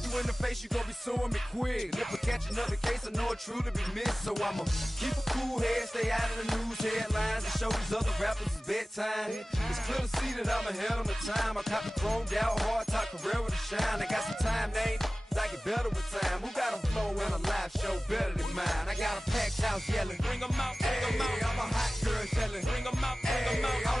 You in the face, you gon' be suing me quick. If I catch another case, I know it truly be missed. So I'ma keep a cool head, stay out of the news headlines, and show these other rappers it's bedtime. It's clear to see that I'm ahead of my time. I copy chromed out, hard top career with a shine. I got some time, name. I get better with time. Who got a flow and a live show better than mine? I got a packed house yelling. Bring 'em out, bring 'em out. All my hot girls yelling. Bring 'em out, bring 'em out. All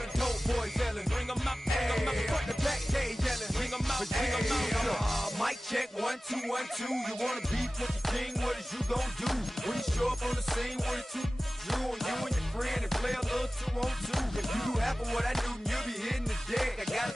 the dope boys yelling. Bring 'em out, bring 'em out. Front the back, they yelling. Bring 'em out, bring 'em out. Mic check, 1, 2, 1, 2. You wanna beef with the king? What is you gon' do? When you show up on the scene, what it you drew on you and your friend and play a little 2-on-2. If you do half of what I do, then you'll be hitting the deck. I gotta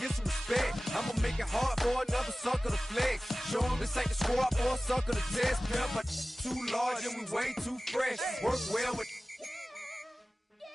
get some respect. I'ma make it hard for another sucker to flex. Show him this ain't the squad for a sucker to test. Pimp, my too large and we way too fresh. Work well with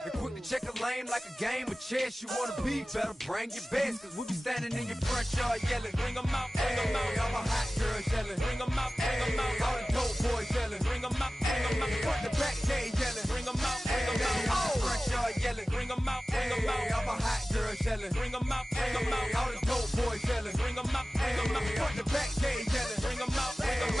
and quick to check a lane like a game of chess. You wanna be better, bring your best. Cause we'll be standing in your front yard yelling. Bring 'em out, bring 'em out. All my hot girls yelling. Bring 'em out, bring 'em out. All the dope boys yelling. Bring 'em out, bring 'em out. Front the back, they yelling. Bring 'em out, bring 'em out. Front yard yelling. Bring 'em out, bring 'em out. All my hot girls yelling. Bring 'em out, bring 'em out. All the dope boys yelling. Bring 'em out, bring 'em out. Front the back, they yelling. Bring 'em out, bring 'em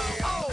out.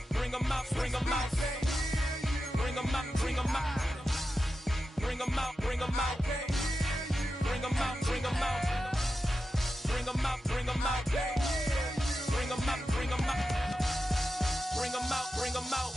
Bring 'em out, bring 'em out. Bring 'em out, bring 'em out. Bring 'em out, bring 'em out. Bring 'em out, bring 'em out. Bring 'em out, bring 'em out. Bring 'em out, bring 'em out. Bring 'em out, bring 'em out. Bring 'em out, bring 'em out.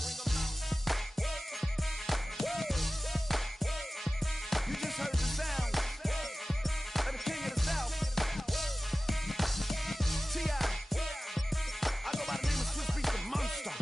You just heard the sound of the king of the South. T.I. I go by the name of Swiss Beats the Monster.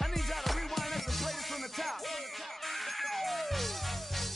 I need y'all to rewind this and play this from the top.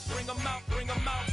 Bring 'em out, bring 'em out.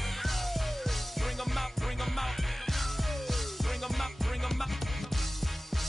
Bring 'em out, bring 'em out. Bring 'em out, bring 'em out.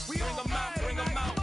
We Bring 'em out, bring 'em out.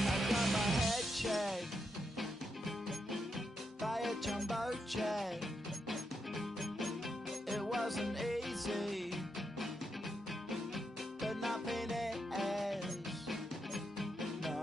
I got my head shaved by a jumbo jet. It wasn't easy, but nothing is. No.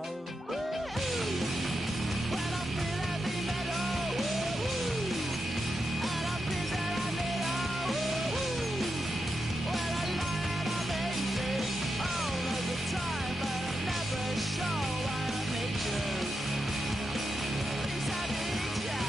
When I feel heavy metal, and I feel that I need when I lie and I'm easy all of the time, but I'm never sure why I need you. Please I need ya.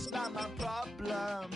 It's not my problem.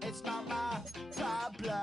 It's not my problem.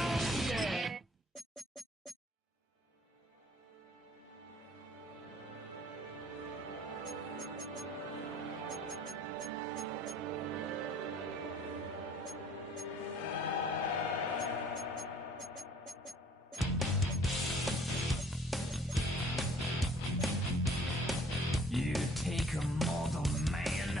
You take a mortal man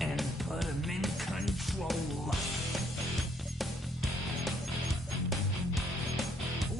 and put him in control.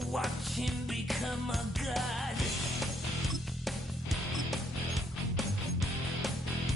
Watch him become a god.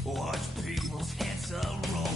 Watch people's heads roll.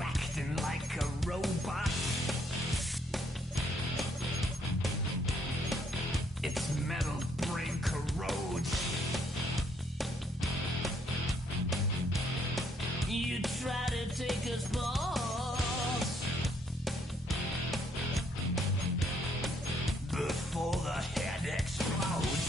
Acting like a robot. Its metal brain corrodes. You try to take us balls before the head explodes.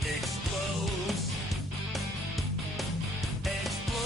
Explodes. Explodes.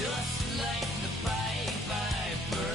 Just like the Pied Piper,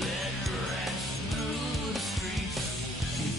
led rats through the streets.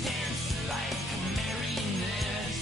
Dance like marionettes,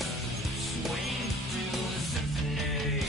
swing to the symphony.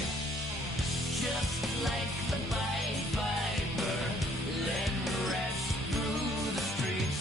Just like the Pied Piper, led rats through the streets.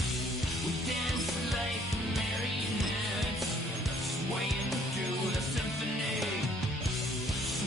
We dance like marionettes, swaying to the symphony,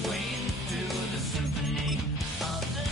swaying to the symphony of the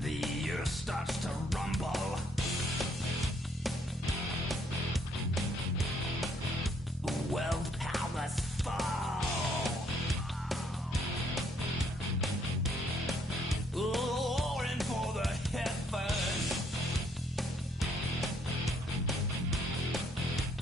The earth starts to rumble. World powers fall. Roaring for the heavens.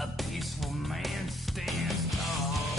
A peaceful man stands tall.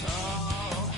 Tall.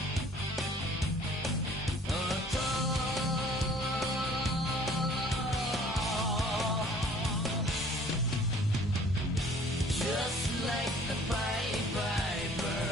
Just like the Pied Piper,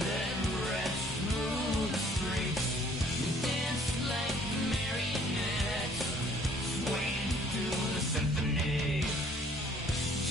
led rats through the streets. Dance like marionettes, swaying to the symphony.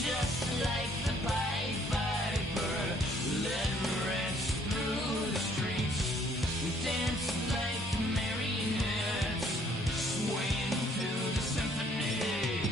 Just like the Pied Piper, led rats through the streets. Dance like marionettes, swaying to the symphony,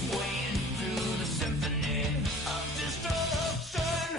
swaying to the symphony of destruction.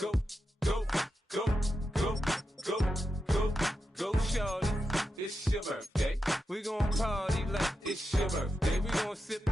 Go, go, go, go, go, go, go, shorty. It's your birthday. We gon' party like it's your birthday. We gon' gon' sip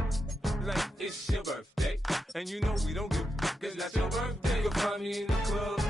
like it's your birthday. And you know we don't give cause that's your birthday. You can find me in the club,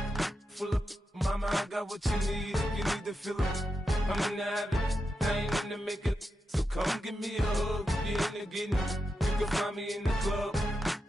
full of mama, I got what you need. If you need to fill it, I'm in the habit, I ain't in the making. So come give me a hug, if you're in the getting. You can find me in the club,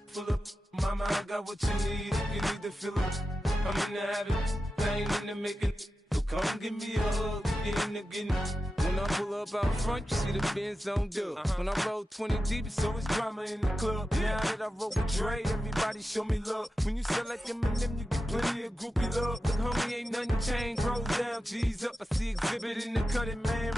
full of mama, I got what you need. If you need to fill it, I'm in the habit, I ain't in the making. So come give me a hug, if you're in the getting. When I pull up out front, you see the Benz on dub. When I roll 20 deep, it's always drama in the club. Now that I roll with Dre, everybody show me love. When you sell like Eminem, you get plenty of groupie love. Look, homie, ain't nothing changed. Roll down, G's up. I see exhibit in the cutting, man.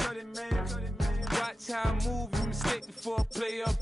Watch how I move, you mistake before I play up.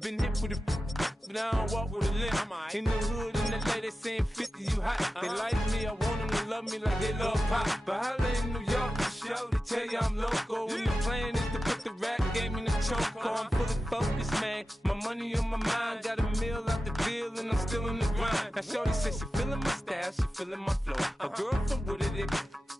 Been hit with a but I don't walk with a limp. In the hood, in the LA, they saying 50, you hot. They like me, I want them to love me like they love pop. But holla in New York, for show, they tell you I'm local. When the plan is to put the rap game in the choke. I'm fully focused, man. My money on my mind, got a meal out the deal, and I'm still in the grind. Now shorty says she feeling my style, she feeling my flow. A girl from Wooded,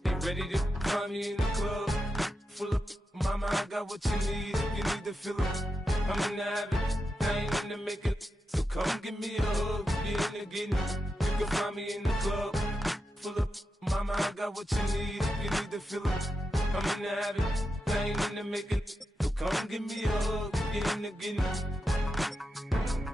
they ready to find me in the club. Full of mama, I got what you need. If you need to fill it, I'm in the habit, I ain't in the making. So come give me a hug, if you're in the getting. You can find me in the club, full of mama, I got what you need. If you need to fill it, I'm in the habit, I ain't in the making. So come give me a hug, if you're in the getting.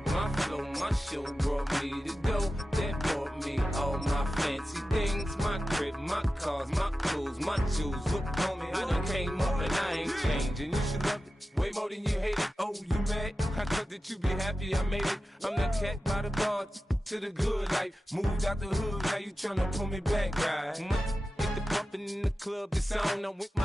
My flow, my show brought me to go. That brought me all my fancy things. My crib, my cars, my clothes, my jewels. Look, homie, I done came up and I ain't changing. You should love it way more than you hate it. Oh, you mad? I thought that you be happy I made it. I'm that cat by the bar to the good life. Moved out the hood, now you tryna pull me back, right? Hit the bumpin' in the club, it's on. I'm with my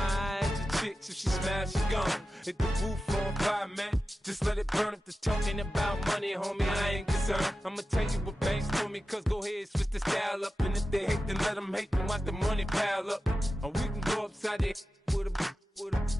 eyes to chicks, if she smash, she gone. Hit the roof on fire, man. Just let it burn if the talking about money, homie, I ain't concerned. I'ma tell you what banks told me, cause go ahead, switch the style up. And if they hate, then let them hate, then watch the money pile up. Or we can go upside there with a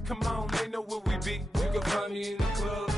come on, they know where we be. You can find me in the club,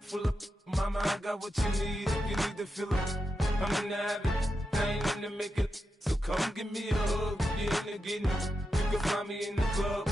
full of mama, I got what you need. If you need to fill it, I'm in the habit, I ain't in the making. So come give me a hug, if you're in the getting. You can find me in the club,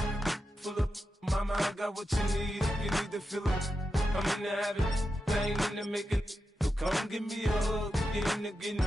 full of mama, I got what you need. If you need to fill it, I'm in the habit, I ain't in the making. So come give me a hug, if you're in the getting.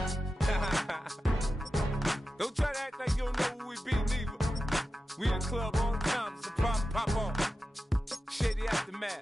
Don't try to act like you don't know who we be, neither. We in the club all the time, so pop on. Shady Aftermath.